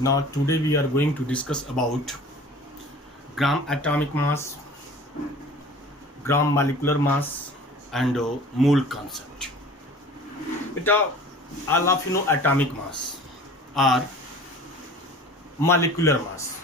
Now today we are going to discuss about gram atomic mass, gram molecular mass and mole concept. All of you know atomic mass or molecular mass.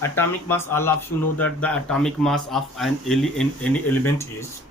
Atomic mass, all of you know that the atomic mass of any element is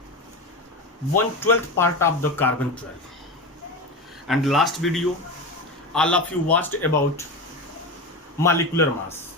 1/12 part of the carbon 12. And last video all of you watched about molecular mass.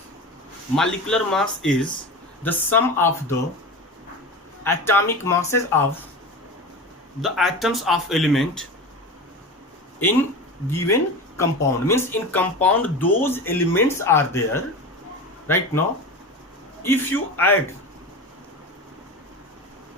Molecular mass is the sum of the atomic masses of the atoms of element in given compound. Means in compound those elements are there. Right now if you add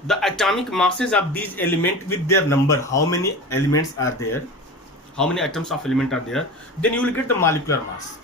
the atomic masses of these elements with their number, how many elements are there, how many atoms of element are there, then you will get the molecular mass.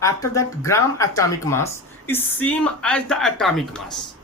After that, gram atomic mass is same as the atomic mass.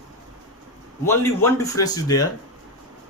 Only one difference is there.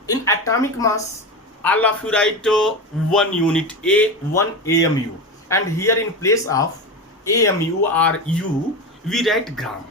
In atomic mass, all of you write 1 unit, one AMU, and here in place of AMU or U, we write gram.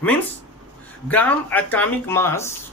Means gram atomic mass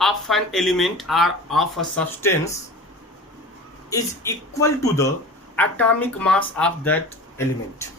of an element or of a substance is equal to the atomic mass of that element.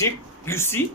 You see,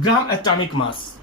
gram atomic mass,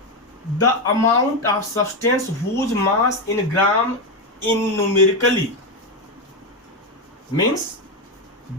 the amount of substance whose mass in gram in numerically, means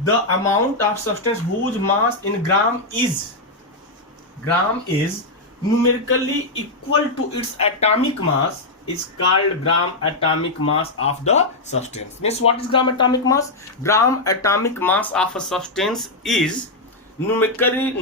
the amount of substance whose mass in gram is numerically equal to its atomic mass is called gram atomic mass of the substance. Means what is gram atomic mass? Gram atomic mass of a substance is numerically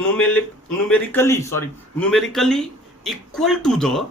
equal to the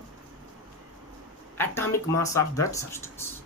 atomic mass of that substance.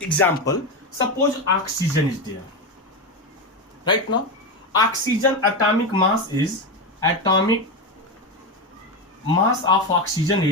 Example, suppose oxygen is there. Right now oxygen atomic mass is atomic mass of oxygen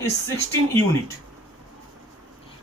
is 16 unit.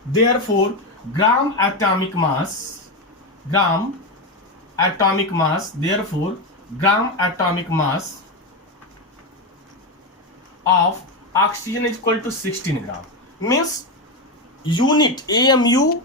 Therefore gram atomic mass of oxygen is equal to 16 gram. Means unit AMU,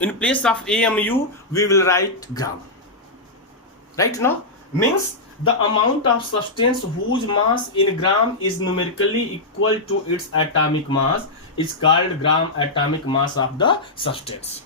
in place of AMU we will write gram. Right now means the amount of substance whose mass in gram is numerically equal to its atomic mass is called gram atomic mass of the substance.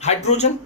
Hydrogen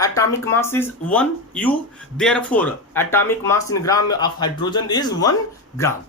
atomic mass is 1 U. Therefore atomic mass in gram of hydrogen is 1 gram.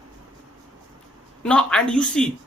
Now and you see,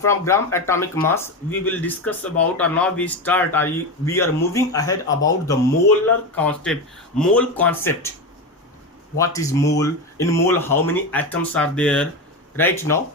from gram atomic mass we will discuss about, or now we are moving ahead about the mole concept. What is mole? In mole how many atoms are there? Right now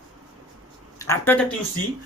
after that you see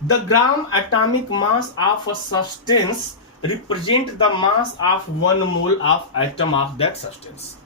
the gram atomic mass of a substance represent the mass of 1 mole of atom of that substance.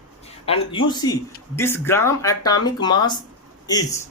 And you see this gram atomic mass is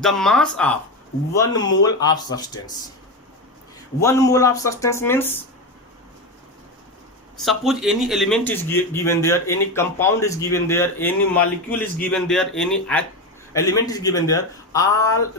the mass of 1 mole of substance. 1 mole of substance means, suppose any element is given there, any compound is given there, any molecule is given there, any element is given there,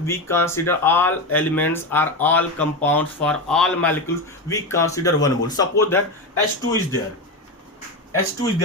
we consider all elements or all compounds for all molecules, we consider 1 mole. Suppose that H2 is there,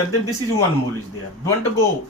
then this is 1 mole is there. Don't go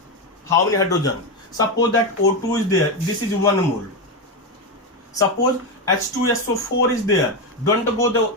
how many hydrogen. Suppose that O2 is there, this is 1 mole. Suppose H2SO4 is there, don't go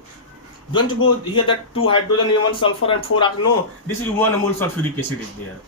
here that 2 hydrogen in 1 sulfur and 4 oxygen. No, this is 1 mole sulfuric acid is there.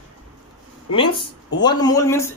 Means 1 mole means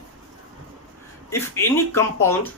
if any compound,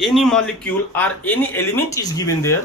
any molecule or any element is given there,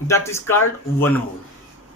that is called 1 mole.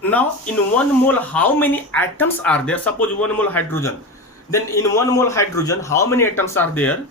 Now in 1 mole how many atoms are there? Suppose 1 mole hydrogen, then in 1 mole hydrogen how many atoms are there?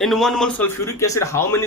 In 1 mole sulfuric acid how many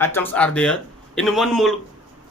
atoms are there? In 1 mole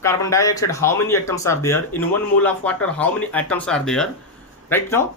carbon dioxide how many atoms are there? In 1 mole of water how many atoms are there? Right now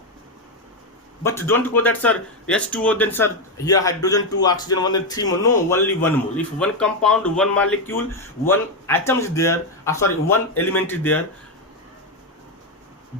But don't go that, sir, H2O, then, sir, here hydrogen 2, oxygen 1, and 3 mole. No, only 1 mole. If one compound, one molecule, one atom is there, one element is there,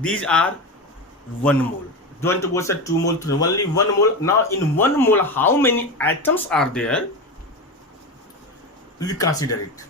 these are 1 mole. Don't go, sir, 2 mole, 3, only 1 mole. Now, in 1 mole, how many atoms are there? We consider it.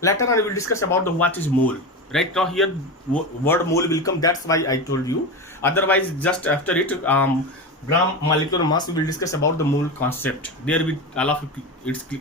Later on, we will discuss about the what is mole. Right now, here word mole will come. That's why I told you. Otherwise, just after it, gram molecular mass, we will discuss about the mole concept. There we all of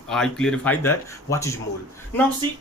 I clarify that what is mole. Now see,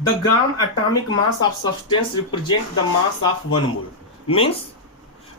the gram atomic mass of substance represent the mass of 1 mole. Means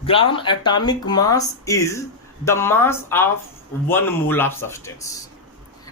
gram atomic mass is the mass of 1 mole of substance.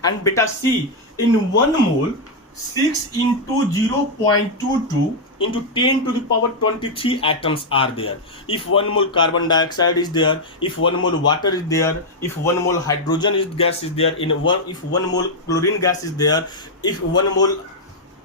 And beta C, in 1 mole, 6 into 0.22 into 10 to the power 23 atoms are there. If 1 mole carbon dioxide is there, if 1 mole water is there, if 1 mole hydrogen gas is there, if 1 mole chlorine gas is there, if 1 mole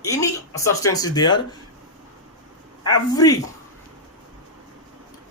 any substance is there, every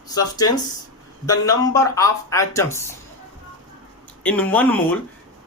substance, the number of atoms in 1 mole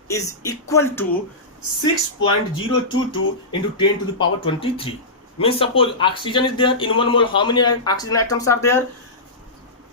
is equal to 6.022 into 10 to the power 23. Means suppose oxygen is there, in 1 mole how many oxygen atoms are there?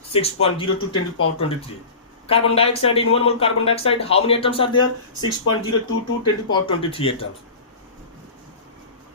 6.02 10 to the power 23. Carbon dioxide, in 1 mole carbon dioxide, how many atoms are there? 6.022 10 to the power 23 atoms.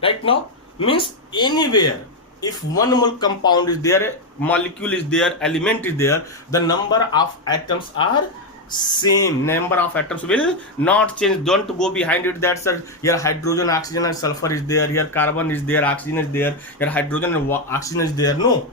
Right now, means anywhere, if 1 mole compound is there, molecule is there, element is there, the number of atoms are same. Number of atoms will not change. Don't go behind it that, sir, here hydrogen, oxygen and sulfur is there, here carbon is there, oxygen is there, here hydrogen and oxygen is there. No.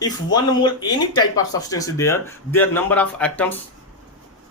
If 1 mole any type of substance is there, their number of atoms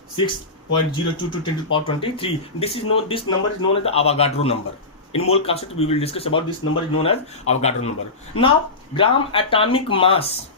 6.022 10 to the power 23. This number is known as the Avogadro number. In mole concept we will discuss about this number is known as Avogadro number. Now gram atomic mass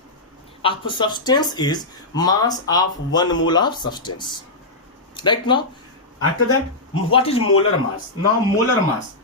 of a substance is mass of 1 mole of substance. Right now, after that, what is molar mass? Now molar mass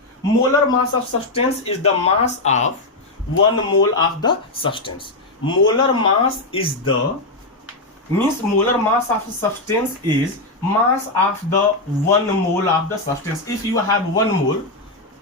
of substance is the mass of 1 mole of the substance. Molar mass is molar mass of a substance is mass of the 1 mole of the substance. If you have 1 mole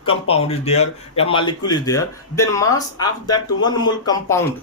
compound is there, a molecule is there, then mass of that 1 mole compound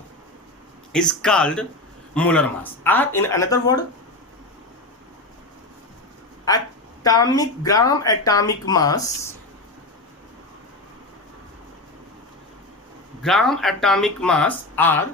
is called molar mass. Or in another word, gram atomic mass or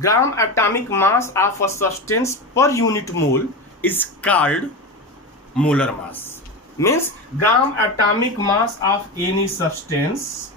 gram atomic mass of a substance per unit mole is called molar mass. Means gram atomic mass of any substance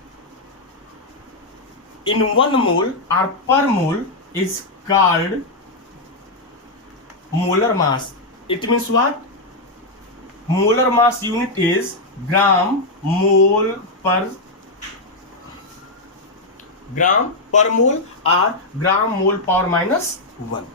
in 1 mole or per mole is called molar mass. It means what? Molar mass unit is gram per mole or gram mole power minus 1.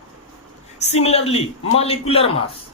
Similarly, molecular mass.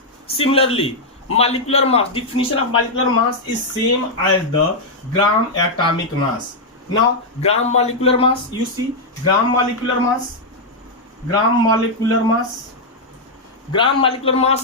Definition of molecular mass is same as the gram atomic mass. Now, gram molecular mass, you see, gram molecular mass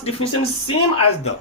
definition is same as the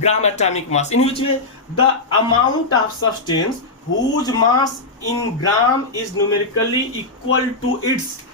gram atomic mass. In which way? The amount of substance whose mass in gram is numerically equal to its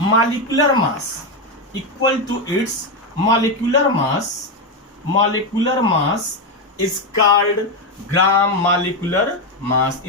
molecular mass. Molecular mass is called gram molecular mass.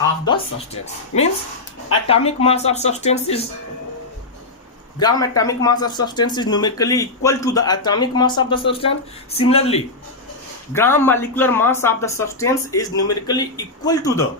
Of the substance. Means atomic mass of substance is gram atomic mass of substance is numerically equal to the atomic mass of the substance. Similarly, gram molecular mass of the substance is numerically equal to the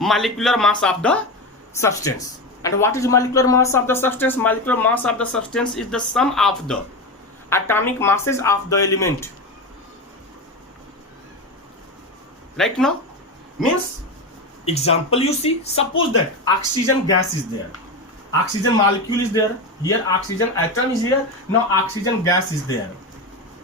molecular mass of the substance. And what is molecular mass of the substance? Molecular mass of the substance is the sum of the atomic masses of the element. Right now, means example, you see, suppose that oxygen gas is there, oxygen molecule is there, here oxygen atom is here, now oxygen gas is there.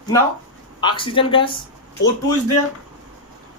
Now oxygen gas, O2 is there,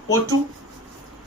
O2.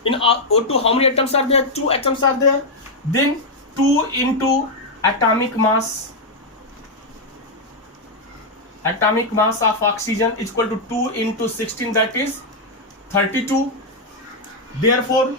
In O2, how many atoms are there? 2 atoms are there. Then 2 into atomic mass. Atomic mass of oxygen is equal to 2 into 16, that is 32. Therefore,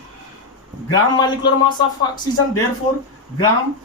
gram molecular mass of oxygen, therefore gram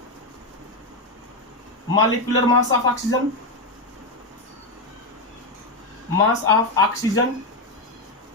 molecular mass of oxygen,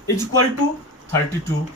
is equal to 32.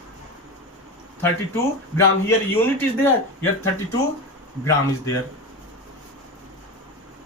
32 gram. Here unit is there, here 32 gram is there.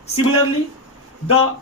Similarly, the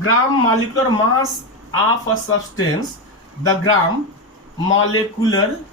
gram molecular mass of a substance, the gram molecular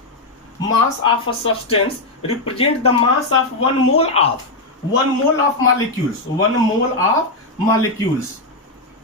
mass of a substance represent the mass of 1 mole of molecules. 1 mole of molecules.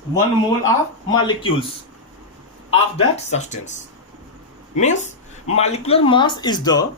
1 mole of molecules of that substance. Means molecular mass is the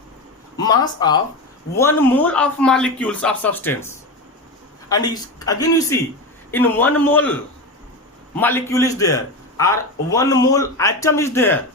mass of 1 mole of molecules of substance. And again you see, in 1 mole molecule is there, or 1 mole atom is there,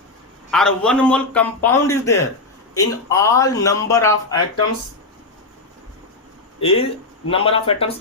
or 1 mole compound is there. In all number of atoms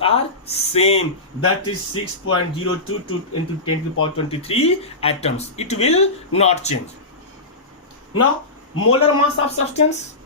are same, that is 6.022 into 10 to the power 23 atoms. It will not change. Now molar mass of substance,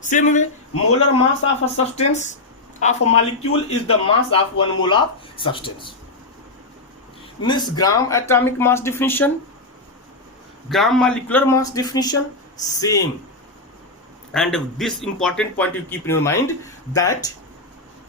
same way, molar mass of a substance of a molecule is the mass of 1 mole of substance. Means gram atomic mass definition, gram molecular mass definition, same. And this important point you keep in your mind, that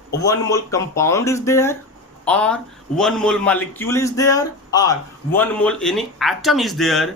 1 mole compound is there, or 1 mole molecule is there, or 1 mole any atom is there,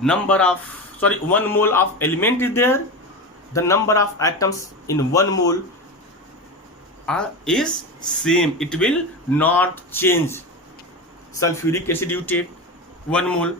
1 mole of element is there, the number of atoms in 1 mole is same. It will not change. Sulfuric acid you take 1 mole,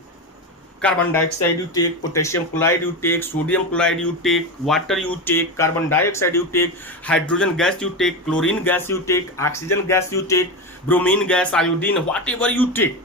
carbon dioxide you take, potassium chloride you take, sodium chloride you take, water you take, carbon dioxide you take, hydrogen gas you take, chlorine gas you take, oxygen gas you take, bromine gas, iodine, whatever you take.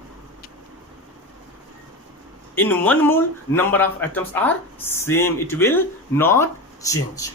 In 1 mole, number of atoms are same. It will not change.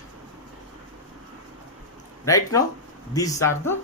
Right now, these are the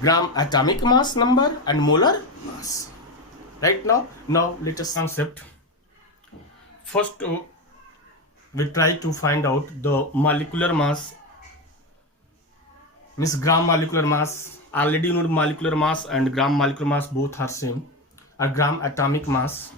gram atomic mass number and molar mass. Right now let us concept. First, we try to find out the molecular mass, means gram molecular mass. Already you know molecular mass and gram molecular mass both are same. A gram atomic mass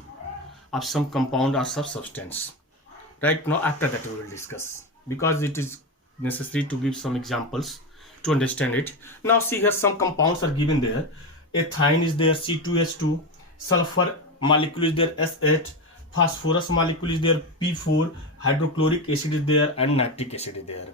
of some compound or substance. Right now, after that we will discuss, because it is necessary to give some examples to understand it. Now see here, some compounds are given there. Ethine is there, C2H2, sulfur molecule is there, S8, phosphorus molecule is there, P4, hydrochloric acid is there, and nitric acid is there.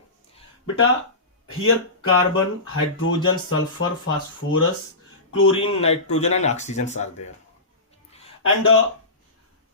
Beta, here carbon, hydrogen, sulfur, phosphorus, chlorine, nitrogen and oxygens are there. And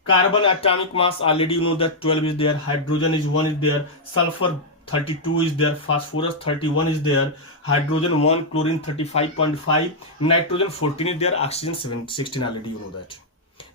carbon atomic mass, already you know that 12 is there, hydrogen is 1 is there, sulfur 32 is there, phosphorus 31 is there, hydrogen 1, chlorine 35.5, nitrogen 14 is there, oxygen 16, already you know that.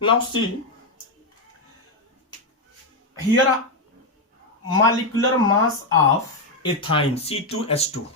Now see, here molecular mass of ethine, C2H2.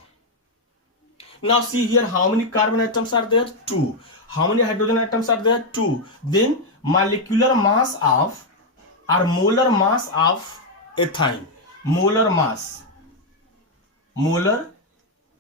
Now see here, how many carbon atoms are there? 2. How many hydrogen atoms are there? 2. Then molecular mass of, or molar mass of ethine, molar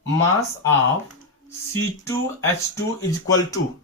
mass of C2H2 is equal to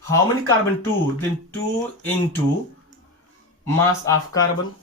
how many carbon? 2. Then 2 into mass of carbon,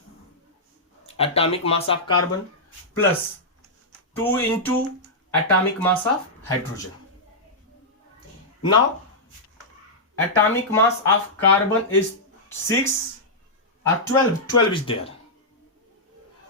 atomic mass of carbon, plus 2 into atomic mass of hydrogen. Now atomic mass of carbon is 6 or 12. 12 is there.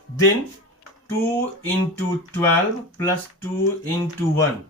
Then 2 into 12 plus 2 into 1.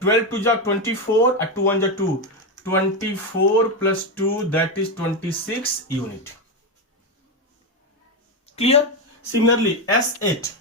12 to the 24, 2 1 the 2. 24 plus 2, that is 26 unit. Clear? Similarly, S8.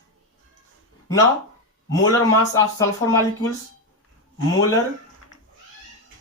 Now molar mass of sulfur molecules, molar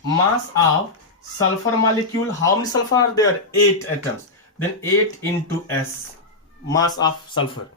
mass of sulfur molecule, how many sulfur are there? 8 atoms. Then 8 into S. mass of sulfur,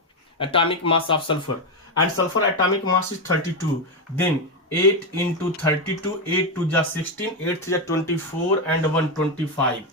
atomic mass of sulfur, and sulfur atomic mass is 32. Then 8 into 32, 8 to the 16, 8 to the 24, and 125,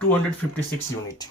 256 unit.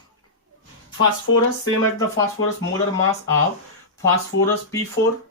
Phosphorus, same as the phosphorus, molar mass of phosphorus P4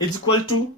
is equal to,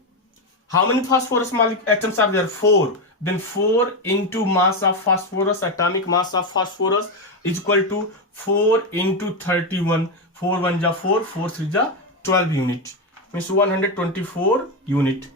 how many phosphorus atoms are there? 4. Then 4 into mass of phosphorus, atomic mass of phosphorus is equal to 4 into 31. 4 1 ja 4, 4 3 ja 12 unit. Means 124 unit.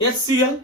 HCl,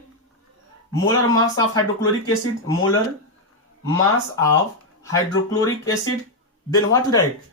molar mass of hydrochloric acid, molar mass of hydrochloric acid. Then what to write?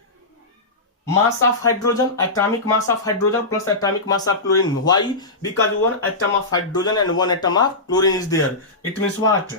Mass of hydrogen, atomic mass of hydrogen plus atomic mass of chlorine. Why? Because one atom of hydrogen and one atom of chlorine is there. It means what?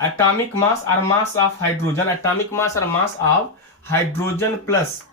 Atomic mass or mass of hydrogen, atomic mass or mass of hydrogen plus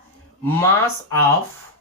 mass of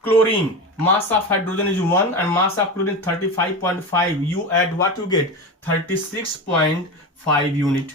chlorine. Mass of hydrogen is 1 and mass of chlorine 35.5. You add what you get? 36.5 unit.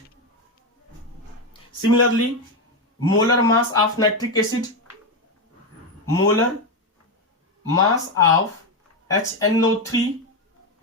Similarly, molar mass of nitric acid, molar mass of HNO3.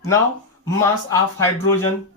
Now mass of hydrogen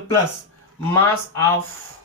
plus mass of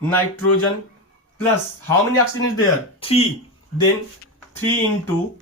nitrogen plus how many oxygen is there? 3. Then 3 into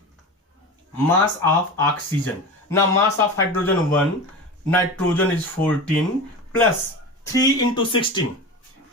mass of oxygen. Now mass of hydrogen 1, nitrogen is 14 plus 3 into 16.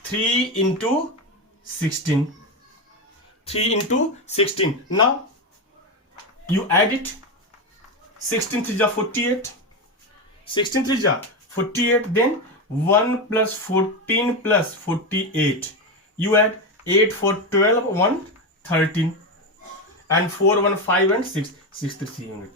3 into 16. 3 into 16. Now you add it. 16 3 ja 48. 16 3 ja 48. Then 1 plus 14 plus 48. You add 8 for 12, 1 13. And 4 1 5 and 6 63 unit.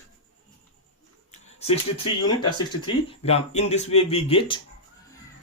63 unit or 63 gram. In this way we get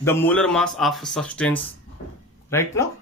the molar mass of substance. Right now,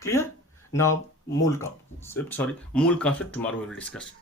clear? Now mole concept tomorrow we will discuss.